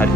හරි.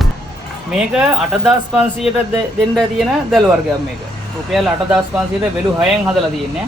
මේක 8500ට දෙන්න තියෙන දැල් වර්ගයක් මේක. රුපියල් 8500ට වෙලු 6න් හදලා තියෙන්නේ.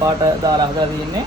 පාට දාලා හදලා තියෙන්නේ.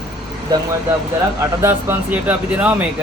දන්වල දාපු දලක් 8500ට අපි දෙනවා මේක.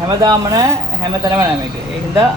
හැමදාම නෑ හැමතැනම නෑ මේක. ඒ හින්දා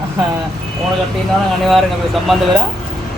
ඕන කට්ටිය ඉන්නවා නම් අනිවාර්යෙන් අපි සම්බන්ධ වෙලා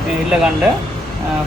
මේ ඉල්ල ගන්න.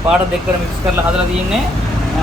පාට දෙකකට මික්ස් කරලා හදලා තියෙන්නේ.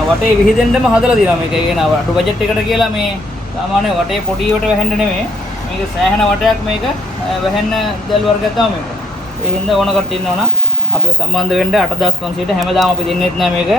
වටේ විහිදෙන්නම හදලා තියෙනවා මේක. ඒ කියන අඩු බජට් එකට කියලා මේ සාමාන්‍ය වටේ පොඩිවට වැහෙන්න නෙමෙයි. මේක සෑහෙන වටයක් මේක වැහෙන්න දැල් වර්ගයක් තමයි මේක. ඒ හින්දා ඕන කට්ටිය ඉන්නවා නම් අපි සම්බන්ධ වෙන්න 8500ට හැමදාම අපි දෙන්නෙත් නෑ මේක.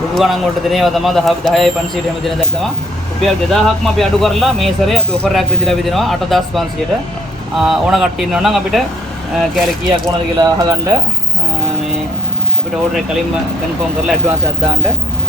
ලොකු ගණන් වලට දෙනේවා තමයි 10,500ට හැම දින දැන් තමයි. රුපියල් 2000ක්ම අපි අඩු කරලා මේ සැරේ අපි ඔෆර් එකක් විදිහට අපි දෙනවා 8500ට. ඕන කට්ටිය ඉන්නවා නම් අපිට කැරි කීයක් ඕනද කියලා අහගන්න මේ අපිට ඕඩර් එක කලින්ම කන්ෆර්ම් කරලා ඇඩ්වාන්ස් එකක් දාන්න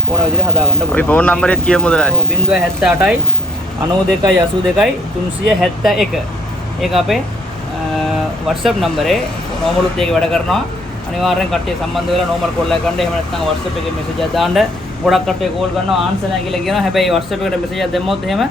ඕන විදිහට හදාගන්න පුළුවන්. අපි ෆෝන් නම්බර් එක කියමුද? 078යි 92යි 82යි 371. ඒක අපේ WhatsApp නම්බරේ නෝමලුත් ඒක වැඩ කරනවා. අනිවාර්යෙන් කට්ටිය සම්බන්ධ වෙලා නෝමල් කෝල් එකක් ගන්න. එහෙම නැත්නම් WhatsApp එකේ මෙසේජ් එකක් දාන්න. ගොඩක් කට්ටිය කෝල් කරනවා ආන්සර් නැහැ කියලා කියනවා. හැබැයි WhatsApp එකට මෙසේජ් එකක් දැම්මොත් එහෙම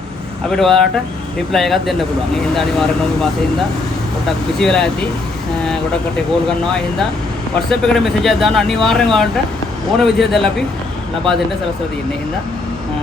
අපිට ඔයාලට රිප්ලයි එකක් දෙන්න පුළුවන්. ඒ හින්දා අනිවාර්යෙන් නෝමල් මාසේ හින්දා ගොඩක් බිසි වෙලා ඇති. ගොඩක් කට්ටිය කෝල් කරනවා. ඒ හින්දා WhatsApp එකට මෙසේජ් එකක් දාන්න අනිවාර්යෙන් ඔයාලට ඕන විදිහට දැන් අපි ලබා දෙන්න සලස්වලා තියෙන්නේ. ඒ හින්දා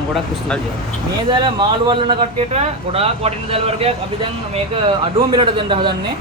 ගොඩක් ස්තුතියි. මේ දැල මාළු වල්ලන කට්ටියට ගොඩාක් වටින දැල් වර්ගයක් අපි දැන් මේක අඩුව මිලට දෙන්න හදන්නේ.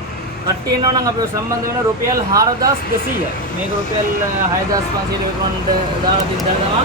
කට්ටිය ඉන්නවා නම් අපිව සම්බන්ධ වෙන රුපියල් 4200. මේක රුපියල් 6500 විතරක් දාලා දෙන්න තමයි.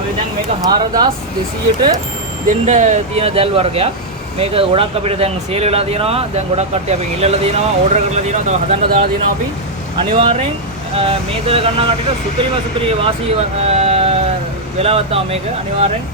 අපි දැන් මේක 4200ට දෙන්න තියෙන දැල් වර්ගයක්. මේක ගොඩක් අපිට දැන් සේල් වෙලා තියෙනවා. දැන් ගොඩක් කට්ටිය අපි ඉල්ලලා තියෙනවා, ඕඩර් කරලා තියෙනවා, තව හදන්න දාලා තියෙනවා අපි. අනිවාර්යෙන් මේ දල ගන්නා කට්ටියට සුපිරි වාසී වෙලාවක් තමයි මේක. අනිවාර්යෙන්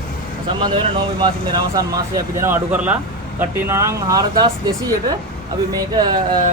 සම්බන්ධ වෙන නෝමි මාසෙ මේ රමසාන් මාසෙ අපි දෙනවා අඩු කරලා. කට්ටිය ඉන්නවා නම් 4200ට අපි මේක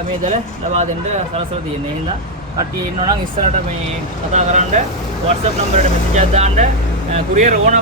මේ දල ලබා දෙන්න සලසලා තියෙන්නේ. එහෙනම් කට්ටිය ඉන්නවා නම් ඉස්සරහට මේ කතා කරන්න WhatsApp නම්බරයට මෙසේජ් එකක් දාන්න. කුරියර් ඕන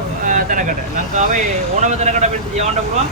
තැනකට ලංකාවේ ඕනම තැනකට අපිට යවන්න පුළුවන්.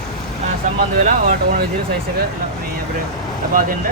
සම්බන්ධ වෙලා ඔයාලට ඕන විදිහට සයිස් එක මේ අපිට ලබා දෙන්න.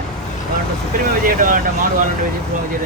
ඔයාලට සුපිරිම විදිහට ඔයාලට මාළු වලට විදිහට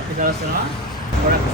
අපි සලසනවා. ගොඩක්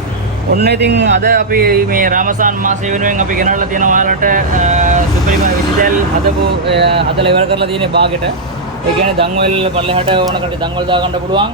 ඔන්න ඉතින් අද අපි මේ රමසාන් මාසය වෙනුවෙන් අපි ගෙනල්ලා තියෙනවා ඔයාලට සුපිරිම විසිදැල් හදලා ඉවර කරලා තියෙන්නේ බාගෙට. ඒ කියන්නේ දන්වැල් පල්ලෙහාට ඕන කටි දන්වැල් දා ගන්න පුළුවන්.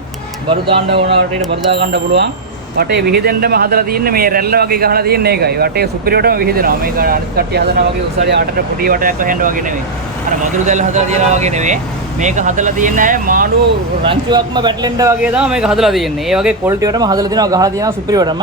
බරු දාන්න ඕන කටියට බරු දා ගන්න පුළුවන්. වටේ විහිදෙන්නම හදලා තියෙන්නේ මේ රැල්ල වගේ ගහලා තියෙන්නේ ඒකයි. වටේ සුපිරියටම විහිදෙනවා. මේක අනිත් කට්ටිය හදනවා වගේ උසාරිය අටට පොඩි වටයක් වහෙන්න වගේ නෙවෙයි. අර මදුරු දැල් හදලා තියනවා වගේ නෙවෙයි. මේක හදලා තියෙන්නේ අය මාළු රංචුවක්ම පැටලෙන්න වගේ තමයි මේක හදලා තියෙන්නේ. ඒ වගේ ක්වොලිටි වලටම හදලා තියනවා ගහලා තියනවා සුපිරියටම.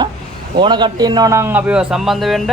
ඕන කට්ටිය ඉන්නවා නම් අපිව සම්බන්ධ වෙන්න.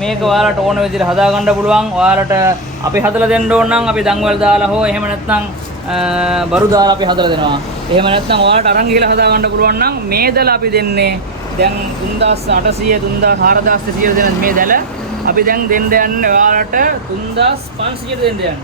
මේක ඔයාලට ඕන විදිහට හදා ගන්න පුළුවන්. ඔයාලට අපි හදලා දෙන්න ඕන නම් අපි දන්වැල් දාලා හෝ එහෙම නැත්නම් බරු දාලා අපි හදලා දෙනවා. එහෙම නැත්නම් ඔයාලට අරන් ගිහලා හදා ගන්න පුළුවන් නම් මේ දල අපි දෙන්නේ දැන් 3800 4200 දෙන මේ දල අපි දැන් දෙන්න යන්නේ ඔයාලට 3500 දෙන්න යන්නේ.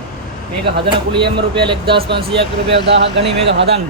මේක හදන කුලියෙම රුපියල් 1500ක් රුපියල් 1000ක් ගණන් මේක හදන්න.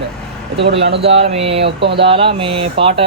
එතකොට ලණු දාලා මේ ඔක්කොම දාලා මේ පාට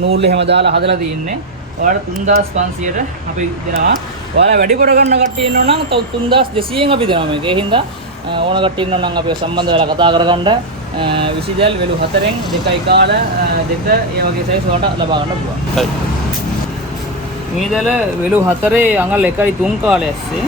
නූල් එහෙම දාලා හදලා තියෙන්නේ. ඔයාලට 3500ට අපි දෙනවා. ඔයාලා වැඩිපුර ගන්න කට්ටිය ඉන්නවා නම් තව 3200න් අපි දෙනවා මේක. ඒ හින්දා ඕන කට්ටිය ඉන්නවා නම් අපිව සම්බන්ධ වෙලා කතා කරගන්න. විසිදැල් වෙලු 4න් 2යි කාල 2 ඒ වගේ සයිස් වලට ලබා ගන්න පුළුවන්. හරි. මේ දැල වෙලු 4 අඟල් 1යි 3 කාලය ඇස්සේ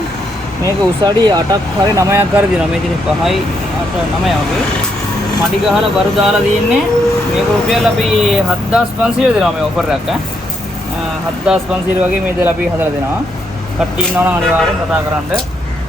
මේක උසාඩි 8ක් හරි 9ක් හරි දිනවා. මේ තියෙන 5යි 8 9 වගේ. මඩි ගහලා බරු දාලා තියෙන්නේ. මේක රුපියල් අපි 7500 දෙනවා මේ ඔෆර් එක. 7500 වගේ මේ දැල අපි හදලා දෙනවා. කට්ටිය ඉන්නවා නම් අනිවාර්යෙන් කතා කරන්න.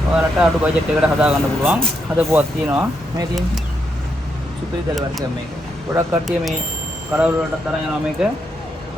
ඔයාලට අඩු බජට් එකකට හදා ගන්න පුළුවන්. හදපුවක් තියෙනවා. මේ තියෙන සුපිරි දැල වර්ගයක් මේක. ගොඩක් කට්ටිය මේ කඩවල වලට තරම් යනවා මේක.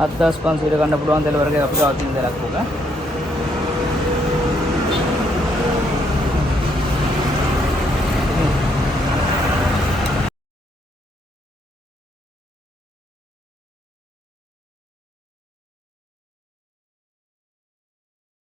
7500 ගන්න පුළුවන් දැල වර්ගයක් අපි ගාව තියෙන දැලක් උක.